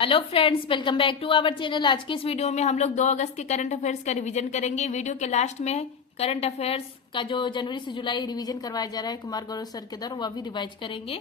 Hello friends, welcome back to our channel. आज के इस वीडियो में हम लोग 2 अगस्त के करंट अफेयर्स का रिवीजन करेंगे। वीडियो के लास्ट में करंट अफेयर्स का जो जनवरी से जुलाई रिवीजन करवाया जा रहा है कुमार गौरव सर के द्वारा, वह भी रिवाइज करेंगे।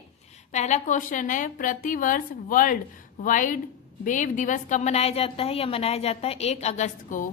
पहला क्वेश्चन है, प्रति वर्ष वर्ल्ड वाइड वेब दिवस कब मनाया जाता है? यह मनाया जाता है 1 अगस्त को।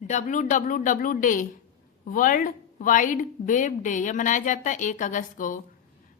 WWW day, world wide web day, यह मनाया जाता है 1 अगस्त को।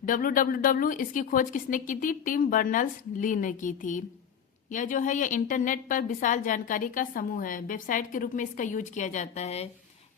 WWW इसकी खोज किसने की थी? टिम बर्नर्स ली ने की थी। यह जो है यह इंटरनेट पर विशाल जानकारी का समूह है, वेबसाइट के रूप में इसका यूज किया जाता है।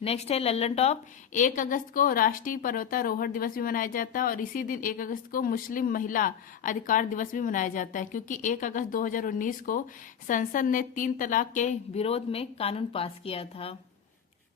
नेक्स्ट है लल्लन टॉप। 1 अगस्त को राष्ट्रीय पर्वतारोहण दिवस भी मनाया जाता है और इसी दिन 1 अगस्त को मुस्लिम महिला अधिकार दिवस भी मनाया जाता है, क्योंकि 1 अगस्त 2019 को संसद ने 3 तलाक के विरोध में कानून पास किया था।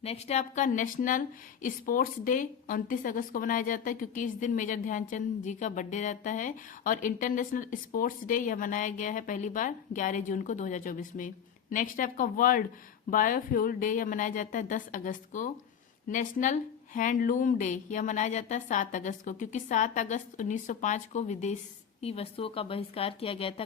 नेक्स्ट है आपका नेशनल स्पोर्ट्स डे। 29 अगस्त को मनाया जाता है क्योंकि इस दिन मेजर ध्यानचंद जी का बर्थडे रहता है। और इंटरनेशनल स्पोर्ट्स डे यह मनाया गया है पहली बार 11 जून को 2024 में। नेक्स्ट है आपका वर्ल्ड बायोफ्यूल डे, यह मनाया जाता है 10 अगस्त को। नेशनल हैंडलूम डे यह मनाया जाता है 7 अगस्त को, क्योंकि 7 अगस्त 1905 को विदेशी वस्तुओं का बहिष्कार किया गया था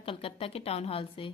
कलकत्ता के टाउन हॉल से।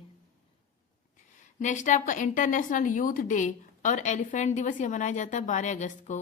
नेक्स्ट है आपका इंटरनेशनल यूथ डे और एलिफेंट दिवस, यह मनाया जाता है 12 अगस्त को।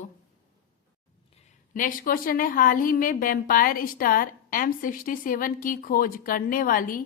नेक्स्ट क्वेश्चन है, हाल ही में वेम्पायर स्टार M67 की खोज करने वाली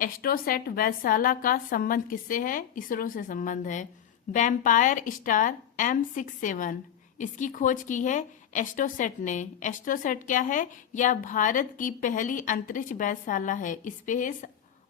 एस्ट्रोसेट वैधशाला का संबंध किससे है? इसरो से संबंध है। वेम्पायर स्टार M67 इसकी खोज की है एस्ट्रोसेट ने। एस्ट्रोसेट क्या है? यह भारत की पहली अंतरिक्ष वैधशाला है, स्पेस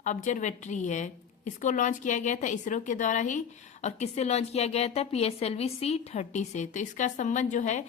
ऑब्जर्वेटरी है। इसको लॉन्च किया गया था इसरो के द्वारा ही। और किससे लॉन्च किया गया था? PSLV C30 से। तो इसका संबंध जो है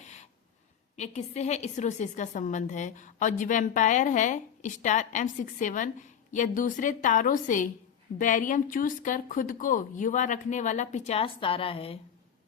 ये किससे है? इसरो से इसका संबंध है। और जो वेम्पायर है स्टार M67 यह दूसरे तारों से बैरियम चूस कर खुद को युवा रखने वाला 50 तारा है।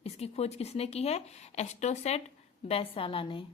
इसकी खोज किसने की है? एस्ट्रोसेट वैधशाला ने।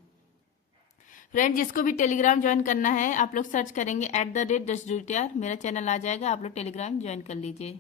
फ्रेंड, जिसको भी टेलीग्राम ज्वाइन करना है आप लोग सर्च करेंगे @10DTR, मेरा चैनल आ जाएगा, आप लोग टेलीग्राम ज्वाइन कर लीजिए।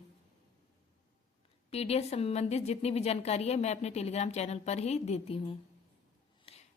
PDF संबंधित जितनी भी जानकारी है मैं अपने टेलीग्राम चैनल पर ही देती हूँ।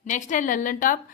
नेक्स्ट है लल्लन टॉप।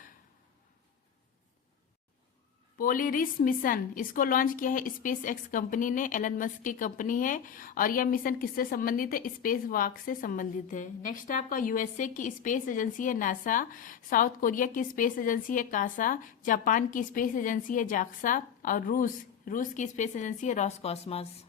पोलिरिस मिशन, इसको लॉन्च किया है स्पेस एक्स कंपनी ने, एलन मस्क की कंपनी है। और यह मिशन किससे संबंधित है? स्पेस वॉक से संबंधित है। नेक्स्ट है आपका USA की स्पेस एजेंसी है नासा, साउथ कोरिया की स्पेस एजेंसी है कासा, जापान की स्पेस एजेंसी है जाक्सा और रूस की स्पेस एजेंसी है रॉसकॉस्मॉस।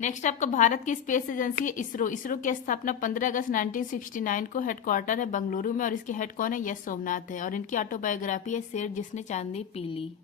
नेक्स्ट आपका भारत की स्पेस एजेंसी है इसरो। इसरो की स्थापना 15 अगस्त 1969 को, हेडक्वार्टर है बेंगलुरु में और इसके हेड कौन है? यस सोमनाथ है। और इनकी ऑटोबायोग्राफी है शेर जिसने चांदनी पी ली।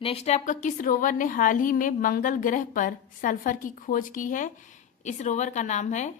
नेक्स्ट आपका किस रोवर ने हाल ही में मंगल ग्रह पर सल्फर की खोज की है? इस रोवर का नाम है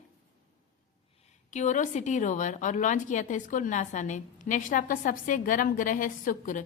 क्यूरोसिटी रोवर और लॉन्च किया था इसको नासा ने। नेक्स्ट आपका सबसे गर्म ग्रह है शुक्र,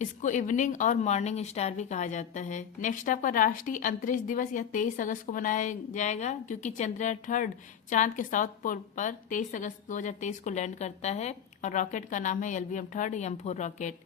इसको इवनिंग और मॉर्निंग स्टार भी कहा जाता है। नेक्स्ट आपका राष्ट्रीय अंतरिक्ष दिवस यह 23 अगस्त को मनाया जाएगा, क्योंकि चंद्रयान 3 चांद के साउथ पोल पर 23 अगस्त 2023 को लैंड करता है और रॉकेट का नाम है LVM-3 M4 रॉकेट।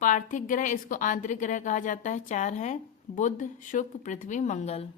पार्थिव ग्रह इसको आंतरिक ग्रह कहा जाता है, 4 है, बुध, शुक्र, पृथ्वी, मंगल।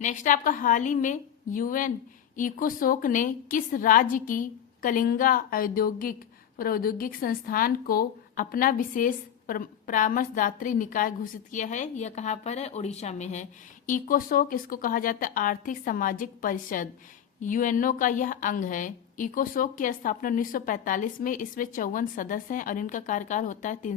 नेक्स्ट आपका हाल ही में UN इकोसोक ने किस राज्य की कलिंगा औद्योगिक प्रौद्योगिक संस्थान को अपना विशेष परामर्शदात्री निकाय घोषित किया है? यह कहाँ पर है? उड़ीसा में है। इकोसोक इसको कहा जाता है आर्थिक सामाजिक परिषद, UNO का यह अंग है। इकोसोक की स्थापना 1945 में, इसमें 54 सदस्य हैं और इनका कार्यकाल होता है 3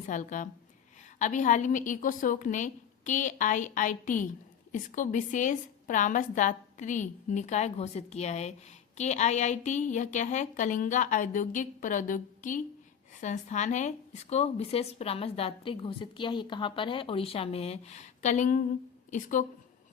साल का। अभी हाल ही में इकोसोक ने KIIT इसको विशेष परामर्शदात्री निकाय घोषित किया है। KIIT यह क्या है? कलिंगा औद्योगिक प्रौद्योगिकी संस्थान है, इसको विशेष परामर्शदात्री घोषित किया। ये कहाँ पर है? उड़ीसा में है।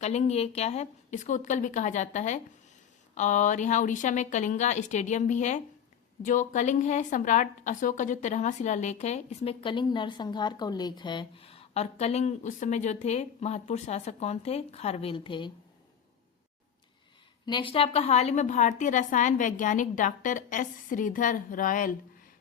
कलिंग ये क्या है? इसको उत्कल भी कहा जाता है। और यहाँ उड़ीसा में कलिंगा स्टेडियम भी है। जो कलिंग है सम्राट अशोक का जो 13वां शिलालेख है, इसमें कलिंग नरसंहार का उल्लेख है। और कलिंग उस समय जो थे महत्वपूर्ण शासक कौन थे? खारवेल थे। नेक्स्ट आपका हाल ही में भारतीय रसायन वैज्ञानिक doctor S Sridhar Royal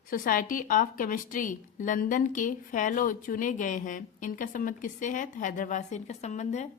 Society of Chemistry London के फेलो चुने गए हैं। इनका संबंध किससे है? तो हैदराबाद से इनका संबंध है।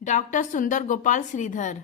डॉक्टर सुंदर गोपाल श्रीधर,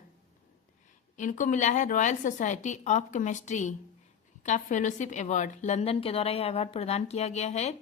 इनको मिला है रॉयल सोसाइटी ऑफ केमिस्ट्री का फेलोशिप अवार्ड, लंदन के द्वारा यह अवार्ड प्रदान किया गया है।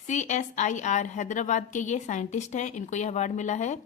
CSIR हैदराबाद के ये साइंटिस्ट हैं, इनको यह अवार्ड मिला है।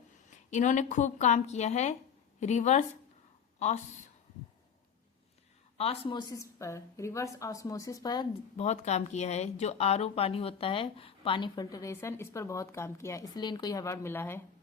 इन्होंने खूब काम किया है रिवर्स ऑस्मोसिस पर बहुत काम किया है। जो RO पानी होता है, पानी फिल्ट्रेशन, इस पर बहुत काम किया है, इसलिए इनको यह अवार्ड मिला है।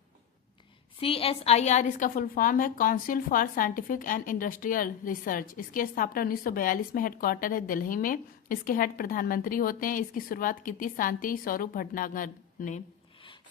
CSIR इसका फुल फॉर्म है council for scientific and industrial research. इसकी स्थापना 1942 में, हेडक्वार्टर है दिल्ली में। इसके हेड प्रधानमंत्री होते हैं। इसकी शुरुआत की थी शांति स्वरूप भटनागर ने।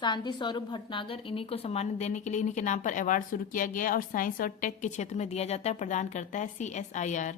शांति स्वरूप भटनागर, इन्हीं को सम्मान देने के लिए इन्हीं के नाम पर अवार्ड शुरू किया गया और साइंस और टेक के क्षेत्र में दिया जाता है, प्रदान करता है CSIR।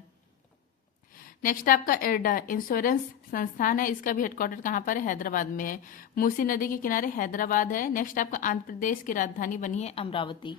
नेक्स्ट आपका एडा इंश्योरेंस संस्थान है। इसका भी हेडक्वार्टर कहाँ पर है? हैदराबाद में है। मूसी नदी के किनारे हैदराबाद है। नेक्स्ट आपका आंध्र प्रदेश की राजधानी बनी है अमरावती।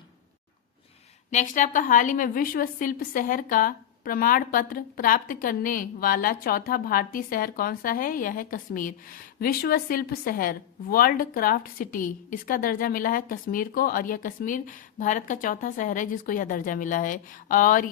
नेक्स्ट आपका हाल ही में विश्व शिल्प शहर का प्रमाण पत्र प्राप्त करने वाला चौथा भारतीय शहर कौन सा है? यह है कश्मीर। विश्व शिल्प शहर, वर्ल्ड क्राफ्ट सिटी, इसका दर्जा मिला है कश्मीर को और यह कश्मीर भारत का चौथा शहर है जिसको यह दर्जा मिला है। और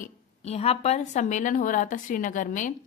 यहाँ पर सम्मेलन हो रहा था श्रीनगर में,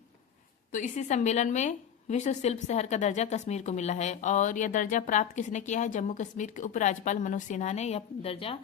तो इसी सम्मेलन में विश्व शिल्प शहर का दर्जा कश्मीर को मिला है। और यह दर्जा प्राप्त किसने किया है? जम्मू कश्मीर के उपराज्यपाल मनोज सिन्हा ने यह दर्जा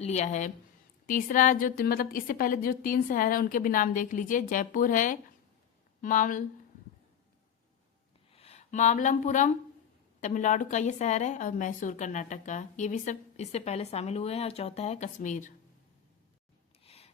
लिया है। तीसरा जो मतलब इससे पहले जो 3 शहर है उनके भी नाम देख लीजिए। जयपुर है, मामल्लपुरम तमिलनाडु का ये शहर है, और मैसूर कर्नाटक का, ये भी सब इससे पहले शामिल हुए हैं। और चौथा है कश्मीर।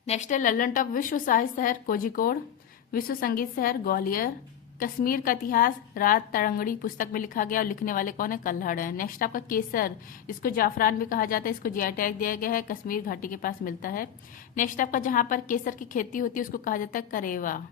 नेक्स्ट है लल्लन टॉप विश्व साहित्य शहर कोझिकोड, विश्व संगीत शहर ग्वालियर। कश्मीर का इतिहास रात तरंगड़ी पुस्तक में लिखा गया और लिखने वाले कौन है? कल्हड़ है। नेक्स्ट आपका केसर, इसको जाफरान भी कहा जाता है, इसको GI टैग दिया गया है, कश्मीर घाटी के पास मिलता है। नेक्स्ट आपका जहां पर केसर की खेती होती है उसको कहा जाता है करेवा।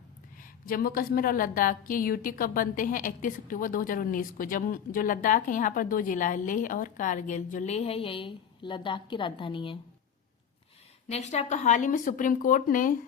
जम्मू कश्मीर और लद्दाख की यूटी कब बनते हैं? 31 अक्टूबर 2019 को। जो लद्दाख है यहाँ पर 2 जिला है, लेह और कारगिल। जो लेह है ये लद्दाख की राजधानी है। नेक्स्ट आपका हाल ही में सुप्रीम कोर्ट ने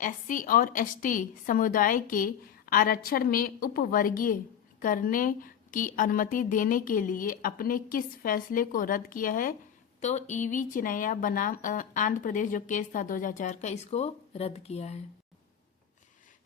SC और ST समुदाय के आरक्षण में उपवर्गीय करने की अनुमति देने के लिए अपने किस फैसले को रद्द किया है? तो EV चिनैया बनाम आंध्र प्रदेश जो केस था 2004 का, इसको रद्द किया है।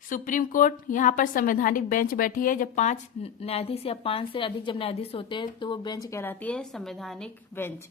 सुप्रीम कोर्ट यहाँ पर संवैधानिक बेंच बैठी है। जब 5 न्यायाधीश या 5 से अधिक जब न्यायाधीश होते हैं तो वो बेंच कहलाती है संवैधानिक बेंच।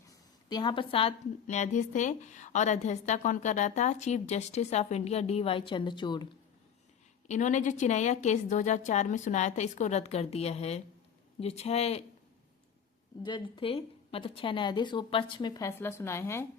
तो यहाँ पर 7 न्यायाधीश थे और अध्यक्षता कौन कर रहा था? Chief justice of India DY Chandrachud. इन्होंने जो चिनैया केस 2004 में सुनाया था इसको रद्द कर दिया है। जो 6 जज थे, मतलब 6 न्यायाधीश, वो पक्ष में फैसला सुनाए हैं।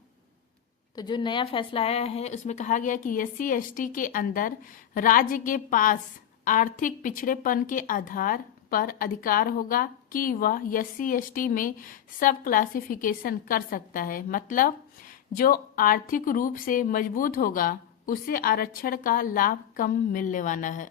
तो जो नया फैसला आया है उसमें कहा गया कि SC ST के अंदर राज्य के पास आर्थिक पिछड़ेपन के आधार पर अधिकार होगा कि वह SC ST में सब क्लासिफिकेशन कर सकता है। मतलब जो आर्थिक रूप से मजबूत होगा उसे आरक्षण का लाभ कम मिलने वाला है।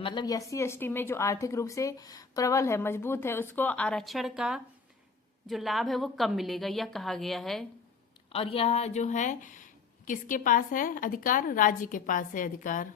मतलब SC ST में जो आर्थिक रूप से प्रबल है, मजबूत है, उसको आरक्षण का जो लाभ है वो कम मिलेगा, यह कहा गया है। और यह जो है किसके पास है अधिकार? राज्य के पास है अधिकार।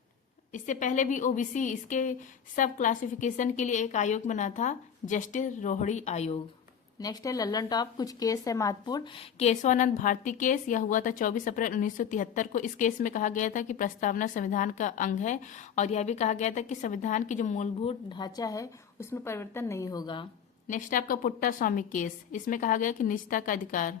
इससे पहले भी OBC इसके सब क्लासिफिकेशन के लिए एक आयोग बना था, जस्टिस रोहड़ी आयोग। नेक्स्ट है लल्लन टॉप, कुछ केस है महत्वपूर्ण। केशवानंद भारती केस, यह हुआ था 24 अप्रैल 1973 को। इस केस में कहा गया था कि प्रस्तावना संविधान का अंग है और यह भी कहा गया था कि संविधान की जो मूलभूत ढांचा है उसमें परिवर्तन नहीं होगा। नेक्स्ट आपका पुट्टा स्वामी केस, इसमें कहा गया कि निजता का अधिकार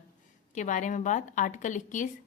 के बारे में बात। आर्टिकल 21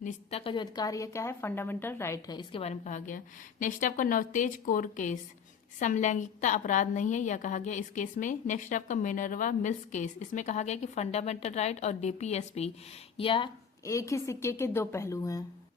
निजता का जो अधिकार ये क्या है? फंडामेंटल राइट है, इसके बारे में कहा गया। नेक्स्ट आपका नवतेज कौर केस, समलैंगिकता अपराध नहीं है, यह कहा गया इस केस में। नेक्स्ट आपका मिनर्वा मिल्स केस, इसमें कहा गया कि फंडामेंटल राइट और DPSP या एक ही सिक्के के 2 पहलू हैं।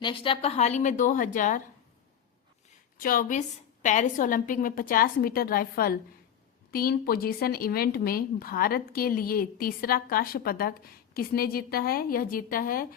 नेक्स्ट आपका हाल ही में 2024 पेरिस ओलंपिक में 50 मीटर राइफल 3 पोजीशन इवेंट में भारत के लिए तीसरा कांस्य पदक किसने जीता है? यह जीता है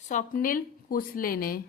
स्वप्निल कुसले ने।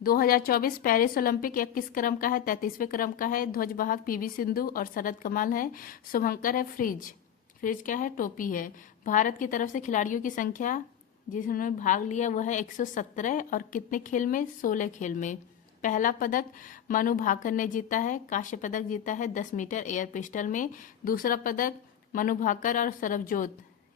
2024 पेरिस ओलंपिक 21 क्रम का है, 33वें क्रम का है। ध्वजवाहक PV सिंधु और शरद कमल है। शुभंकर है फ्रिज क्या है? टोपी है। भारत की तरफ से खिलाड़ियों की संख्या जिन्होंने भाग लिया वह है 117 और कितने खेल में? 16 खेल में। पहला पदक मनु भाकर ने जीता है, कांस्य पदक जीता है 10 मीटर एयर पिस्टल में। दूसरा पदक मनु भाकर और सरबजोत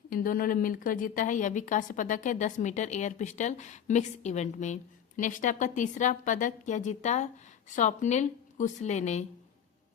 इन दोनों ने मिलकर जीता है, यह भी कांस्य पदक है 10 metre air pistol mix event में। नेक्स्ट आपका तीसरा पदक यह जीता स्वप्निल कुसले ने,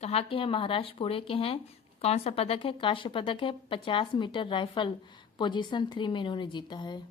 कहाँ के हैं? महाराष्ट्र पुणे के हैं। कौन सा पदक है? कांस्य पदक है। 50 मीटर राइफल पोजीशन 3 में इन्होंने जीता है।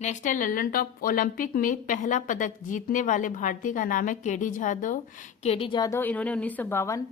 नेक्स्ट है लंदन टॉप ओलंपिक में पहला पदक जीतने वाले भारतीय का नाम है केडी जाधव। केडी जाधव इन्होंने 1952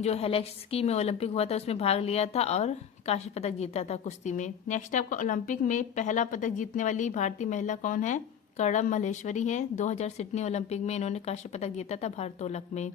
जो हेलेसिंकी में ओलंपिक हुआ था उसमें भाग लिया था और कांस्य पदक जीता था कुश्ती में। नेक्स्ट आपका ओलंपिक में पहला पदक जीतने वाली भारतीय महिला कौन है? कर्णम मल्लेश्वरी है। 2000 सिडनी ओलंपिक में इन्होंने कांस्य पदक जीता था भारोत्तोलक में।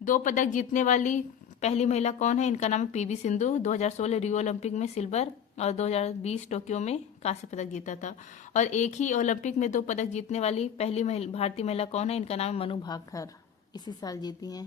2 पदक जीतने वाली पहली महिला कौन है? इनका नाम है पीवी सिंधु। 2016 रियो ओलंपिक में सिल्वर और 2020 टोक्यो में कांस्य पदक जीता था। और एक ही ओलंपिक में 2 पदक जीतने वाली पहली भारतीय महिला कौन है? इनका नाम है मनु भाकर, इसी साल जीती हैं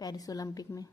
पेरिस ओलंपिक में।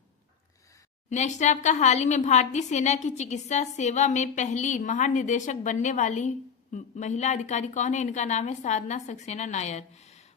नेक्स्ट आपका हाल ही में भारतीय सेना की चिकित्सा सेवा में पहली महानिदेशक बनने वाली महिला अधिकारी कौन है? इनका नाम है साधना सक्सेना नायर।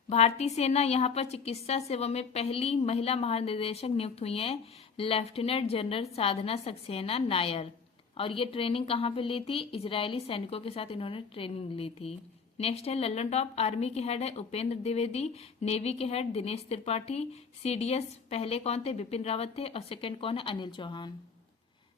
भारतीय सेना यहाँ पर चिकित्सा सेवा में पहली महिला महानिदेशक नियुक्त हुई है लेफ्टिनेंट जनरल साधना सक्सेना नायर। और ये ट्रेनिंग कहाँ पे ली थी? इजरायली सैनिकों के साथ इन्होंने ट्रेनिंग ली थी। नेक्स्ट है लल्लन टॉप आर्मी के हेड है उपेंद्र द्विवेदी। नेवी के हेड दिनेश त्रिपाठी। सीडीएस पहले कौन थे? बिपिन रावत थे। और सेकंड कौन है? अनिल चौहान।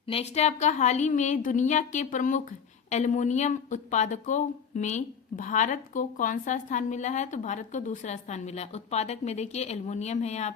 नेक्स्ट है आपका हाल ही में दुनिया के प्रमुख एल्युमिनियम उत्पादकों में भारत को कौन सा स्थान मिला है? तो भारत को दूसरा स्थान मिला है। उत्पादक में देखिए एल्युमिनियम है यहाँ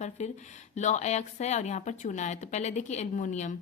पर फिर लौह अयस्क है और यहाँ पर चूना है। तो पहले देखिए एल्युमिनियम,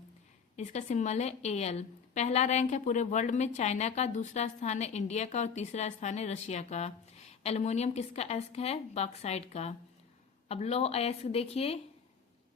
इसका सिंबल है AL। पहला रैंक है पूरे वर्ल्ड में चाइना का, दूसरा स्थान है इंडिया का और तीसरा स्थान है रशिया का। एल्युमिनियम किसका अयस्क है? बॉक्साइट का। अब लौह अयस्क देखिए,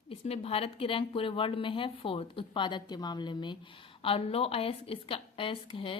इसमें भारत की रैंक पूरे वर्ल्ड में है 4th उत्पादक के मामले में। और लौह अयस्क इसका अयस्क है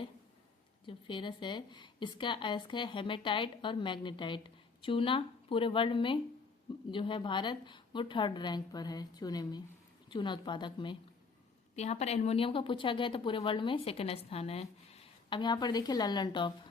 जो फेरस है, इसका अयस्क है हेमेटाइट और मैग्नेटाइट। चूना पूरे वर्ल्ड में जो है भारत वो 3rd रैंक पर है चूने में, चूना उत्पादक में। तो यहाँ पर एल्युमिनियम का पूछा गया तो पूरे वर्ल्ड में 2nd स्थान है। अब यहाँ पर देखिए Lallan top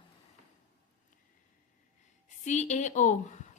CaO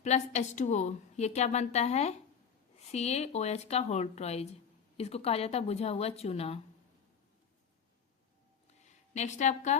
plus H2O ये क्या बनता है? CaOH का होल्ट्रॉइज, इसको कहा जाता है बुझा हुआ चूना। नेक्स्ट आपका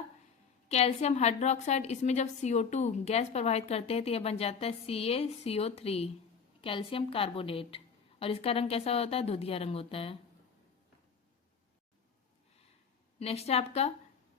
कैल्शियम हाइड्रोक्साइड, इसमें जब CO2 गैस प्रवाहित करते हैं तो यह बन जाता है CaCO3 कैल्शियम कार्बोनेट। और इसका रंग कैसा होता है? दूधिया रंग होता है। नेक्स्ट आपका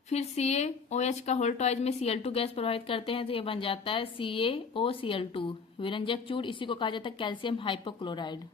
फिर CaOH का होल्ट्रॉइज में Cl2 गैस प्रवाहित करते हैं तो यह बन जाता है CaOCl2 विरंजक चूड़, इसी को कहा जाता है कैल्शियम हाइपोक्लोराइड।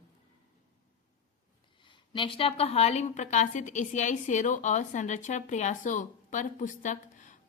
नेक्स्ट आपका हाल ही में प्रकाशित एशियाई शेरों और संरक्षण प्रयासों पर पुस्तक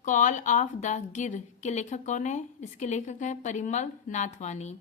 कॉल ऑफ द गिर के लेखक कौन है? इसके लेखक है Parimal Nathwani.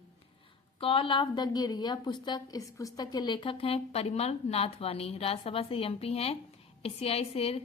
Call of the गिर यह पुस्तक, इस पुस्तक के लेखक हैं परिमल नाथवानी। राज्यसभा से MP हैं। एशियाई शेर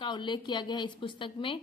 का उल्लेख किया गया है इस पुस्तक में।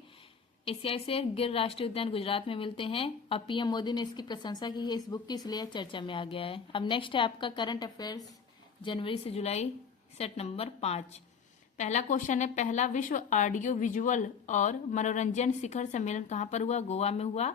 एशियाई शेर गिर राष्ट्रीय उद्यान गुजरात में मिलते हैं और PM मोदी ने इसकी प्रशंसा की है इस बुक की, इसलिए चर्चा में आ गया है। अब नेक्स्ट है आपका करंट अफेयर्स जनवरी से जुलाई सेट नंबर 5। पहला क्वेश्चन है पहला विश्व ऑडियो विजुअल और मनोरंजन शिखर सम्मेलन कहाँ पर हुआ? गोवा में हुआ।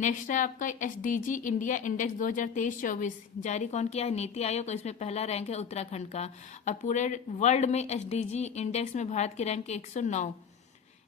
नेक्स्ट है आपका SDG इंडिया इंडेक्स 2023-24 जारी कौन किया है? नीति आयोग। इसमें पहला रैंक है उत्तराखंड का। और पूरे वर्ल्ड में SDG इंडेक्स में भारत की रैंक 109।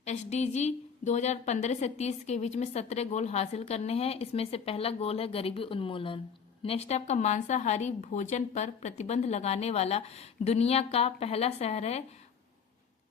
SDG 2015 से 30 के बीच में 17 गोल हासिल करने हैं। इसमें से पहला गोल है गरीबी उन्मूलन। नेक्स्ट आपका मांसाहारी भोजन पर प्रतिबंध लगाने वाला दुनिया का पहला शहर है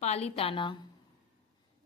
पालीताना।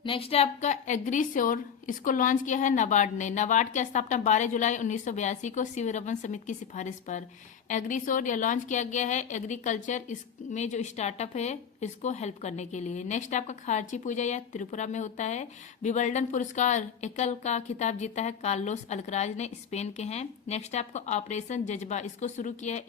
नेक्स्ट है आपका एग्रीश्योर, इसको लॉन्च किया है नाबार्ड ने। नाबार्ड की स्थापना 12 जुलाई 1982 को शिव रमन समिति की सिफारिश पर। एग्रीश्योर यह लॉन्च किया गया है एग्रीकल्चर इसमें जो स्टार्टअप है इसको हेल्प करने के लिए। नेक्स्ट आपका खारची पूजा यह त्रिपुरा में होता है। विबल्डन पुरस्कार एकल का खिताब जीता है कार्लोस अल्कराज ने, स्पेन के हैं। नेक्स्ट आपका ऑपरेशन जज्बा, इसको शुरू किया है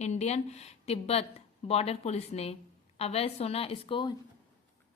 इंडियन तिब्बत बॉर्डर पुलिस ने। अवैध सोना, इसको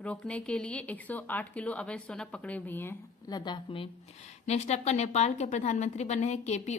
रोकने के लिए 108 किलो अवैध सोना पकड़े भी हैं लद्दाख में। नेक्स्ट आपका नेपाल के प्रधानमंत्री बने हैं केपी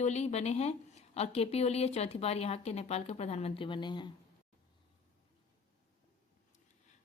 ओली बने हैं और केपी ओली ये 4थी बार यहाँ के नेपाल के प्रधानमंत्री बने हैं।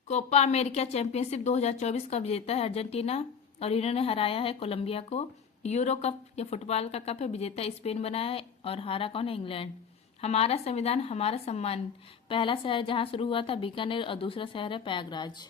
कोपा अमेरिका चैंपियनशिप 2024 का विजेता है अर्जेंटीना और इन्होंने हराया है कोलंबिया को। यूरो कप या फुटबॉल का कप है, विजेता स्पेन बना है और हारा कौन है? इंग्लैंड। हमारा संविधान हमारा सम्मान, पहला शहर जहां शुरू हुआ था बीकानेर और दूसरा शहर है प्रयागराज।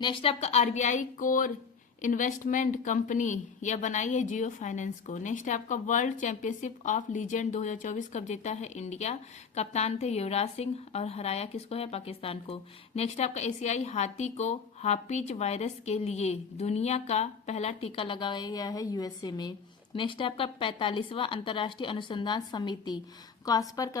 नेक्स्ट आपका RBI कोर इन्वेस्टमेंट कंपनी या बनाई है जियो फाइनेंस को। नेक्स्ट है आपका वर्ल्ड चैंपियनशिप ऑफ लीजेंड 2024 कब जीता है इंडिया। कप्तान थे युवराज सिंह और हराया किसको है, पाकिस्तान को। नेक्स्ट आपका एशियाई हाथी को हाफिज वायरस के लिए दुनिया का पहला टीका लगाया गया है यूएसए में। नेक्स्ट आपका 45वां अंतर्राष्ट्रीय अनुसंधान समिति कॉस्पर का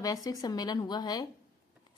वैश्विक सम्मेलन हुआ है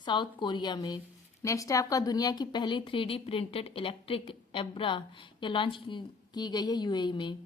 साउथ कोरिया में। नेक्स्ट है आपका दुनिया की पहली 3D प्रिंटेड इलेक्ट्रिक एब्रा ये लॉन्च की गई है यूएई में।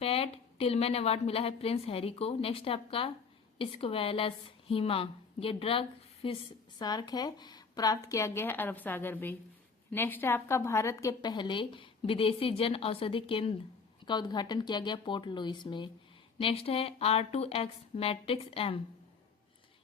पैट टिलमैन अवार्ड मिला है प्रिंस हैरी को। नेक्स्ट है आपका स्क्वेलस हीमा ये ड्रग फिश शार्क है, प्राप्त किया गया है अरब सागर में। नेक्स्ट है आपका भारत के पहले विदेशी जन औषधि केंद्र का उद्घाटन किया गया पोर्ट लुइस में। नेक्स्ट है R2X मैट्रिक्स एम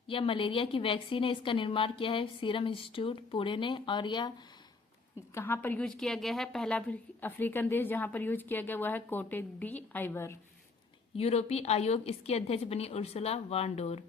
यह मलेरिया की वैक्सीन है, इसका निर्माण किया है सीरम इंस्टीट्यूट पुणे ने। और यह कहाँ पर यूज किया गया है, पहला अफ्रीकन देश जहां पर यूज किया गया वह है कोटे डी आइवर। यूरोपीय आयोग इसकी अध्यक्ष बनी उर्सुला वान डोर।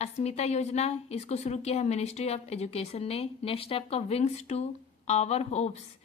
अस्मिता योजना इसको शुरू किया है मिनिस्ट्री ऑफ एजुकेशन ने। नेक्स्ट आपका wings to our hopes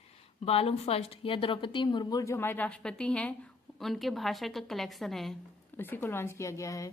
volume first या द्रौपदी मुर्मू जो हमारे राष्ट्रपति हैं उनके भाषण का कलेक्शन है, उसी को लॉन्च किया गया है।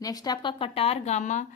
नेक्स्ट आपका कटार गामा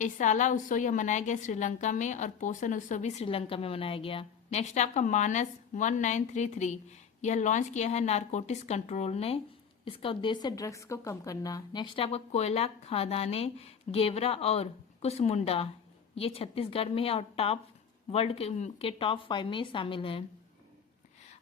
एसाला उत्सव यह मनाया गया श्रीलंका में और पोषण उत्सव भी श्रीलंका में मनाया गया। नेक्स्ट आपका मानस 1933 यह लॉन्च किया है नारकोटिक्स कंट्रोल ने, इसका उद्देश्य ड्रग्स को कम करना। नेक्स्ट आपका कोयला खादाने गेवरा और कुसमुंडा ये छत्तीसगढ़ में है और टॉप वर्ल्ड के टॉप 5 में शामिल है।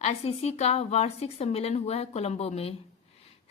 आईसीसी का वार्षिक सम्मेलन हुआ है कोलंबो में।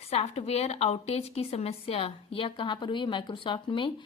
सॉफ्टवेयर आउटेज की समस्या यह कहाँ पर हुई, माइक्रोसॉफ्ट में।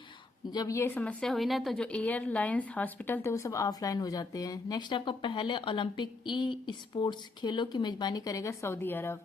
जब ये समस्या हुई ना तो जो एयरलाइंस हॉस्पिटल थे वो सब ऑफलाइन हो जाते हैं। नेक्स्ट आपका पहले ओलंपिक ई स्पोर्ट्स खेलों की मेजबानी करेगा सऊदी अरब।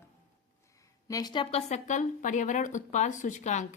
नेक्स्ट आपका सकल पर्यावरण उत्पाद सूचकांक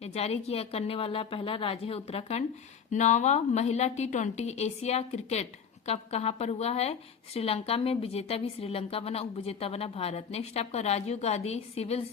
ये जारी किया करने वाला पहला राज्य है उत्तराखंड। 9वां महिला T20 एशिया क्रिकेट कप कहाँ पर हुआ है, श्रीलंका में। विजेता भी श्रीलंका बना, उपविजेता बना भारत। नेक्स्ट आपका राजीव गांधी सिविल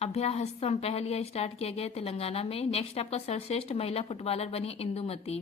अभ्यासम पहल यह स्टार्ट किया गया तेलंगाना में। नेक्स्ट आपका सर्वश्रेष्ठ महिला फुटबॉलर बनी इंदुमती।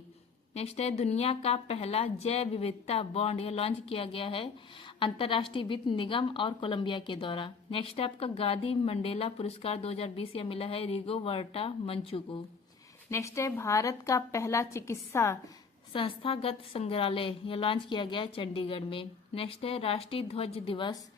नेक्स्ट है दुनिया का पहला जैव विविधता बॉन्ड यह लॉन्च किया गया है अंतर्राष्ट्रीय वित्त निगम और कोलंबिया के द्वारा। नेक्स्ट आपका गांधी मंडेला पुरस्कार 2020 यह मिला है रिगोबर्टा मंचू को। नेक्स्ट है भारत का पहला चिकित्सा संस्थागत संग्रहालय यह लॉन्च किया गया है चंडीगढ़ में। नेक्स्ट है राष्ट्रीय ध्वज दिवस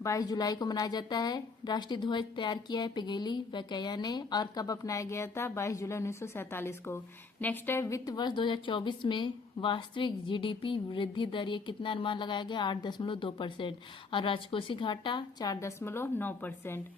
22 जुलाई को मनाया जाता है। राष्ट्रीय ध्वज तैयार किया है पिगेली वैकेया ने और कब अपनाया गया था, 22 जुलाई 1947 को। नेक्स्ट है वित्त वर्ष 2024 में वास्तविक जीडीपी वृद्धि दर ये कितना अनुमान लगाया गया, 8.2% और राजकोषीय घाटा 4.9%।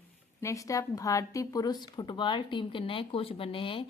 नेक्स्ट है भारतीय पुरुष फुटबॉल टीम के नए कोच बने हैं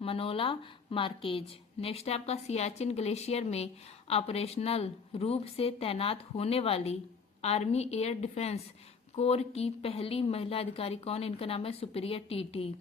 मनोला मार्केज। नेक्स्ट है आपका सियाचिन ग्लेशियर में ऑपरेशनल रूप से तैनात होने वाली आर्मी एयर डिफेंस कोर की पहली महिला अधिकारी कौन है, इनका नाम है सुप्रिया टीटी।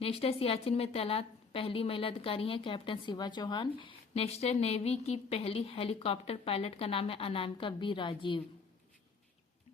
नेक्स्ट है सियाचिन में तैनात पहली महिला अधिकारी हैं कैप्टन शिवा चौहान। नेक्स्ट है नेवी की पहली हेलीकॉप्टर पायलट का नाम है अनामिका बी राजीव।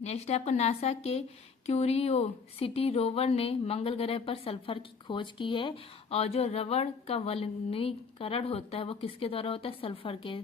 नेक्स्ट है आपका नासा के क्यूरियोसिटी रोवर ने मंगल ग्रह पर सल्फर की खोज की है और जो रबड़ का वल्कनीकरण होता है वो किसके द्वारा होता है, सल्फर के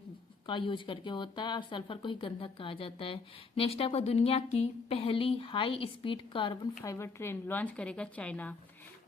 का यूज करके होता है और सल्फर को ही गंधक कहा जाता है। नेक्स्ट आपका दुनिया की पहली high speed carbon fibre train launch करेगा चाइना।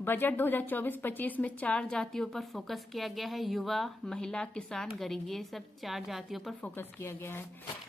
बजट 2024-25 में 4 जातियों पर फोकस किया गया है, युवा, महिला, किसान, गरीब, ये सब 4 जातियों पर फोकस किया गया है।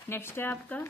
नेक्स्ट है आपका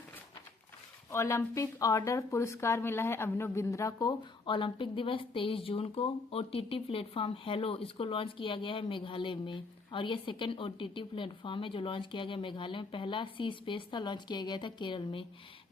ओलंपिक ऑर्डर पुरस्कार मिला है अभिनव बिंद्रा को। ओलंपिक दिवस 23 जून को। ओटीटी प्लेटफॉर्म हेलो इसको लॉन्च किया गया है मेघालय में और ये सेकंड ओटीटी प्लेटफॉर्म है जो लॉन्च किया गया मेघालय में। पहला सी स्पेस था, लॉन्च किया गया था केरल में।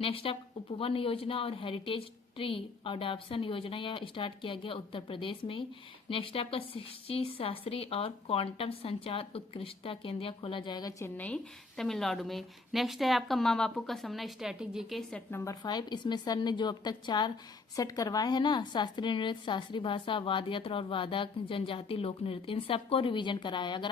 नेक्स्ट आप उपवन योजना और हेरिटेज ट्री अडॉप्शन योजना यह स्टार्ट किया गया उत्तर प्रदेश में। नेक्स्ट आपका शिक्षी शास्त्री और क्वांटम संचार उत्कृष्टता केंद्र खोला जाएगा चेन्नई तमिलनाडु में। नेक्स्ट है आपका माँ बापू का सपना स्टैटिक जीके सेट नंबर 5। इसमें सर ने जो अब तक 4 सेट करवाए हैं ना, शास्त्रीय नृत्य, शास्त्रीय भाषा, वाद यंत्र और वादक, जनजाति लोक नृत्य, इन सबको रिवीजन कराया है। अगर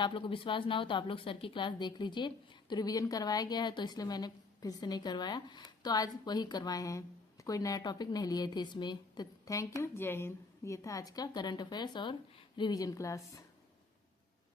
आप लोग को विश्वास ना हो तो आप लोग सर की क्लास देख लीजिए, तो रिवीजन करवाया गया है, तो इसलिए मैंने फिर से नहीं करवाया, तो आज वही करवाए हैं, कोई नया टॉपिक नहीं लिए थे इसमें। तो थैंक यू, जय हिंद। ये था आज का करंट अफेयर्स और रिवीजन क्लास।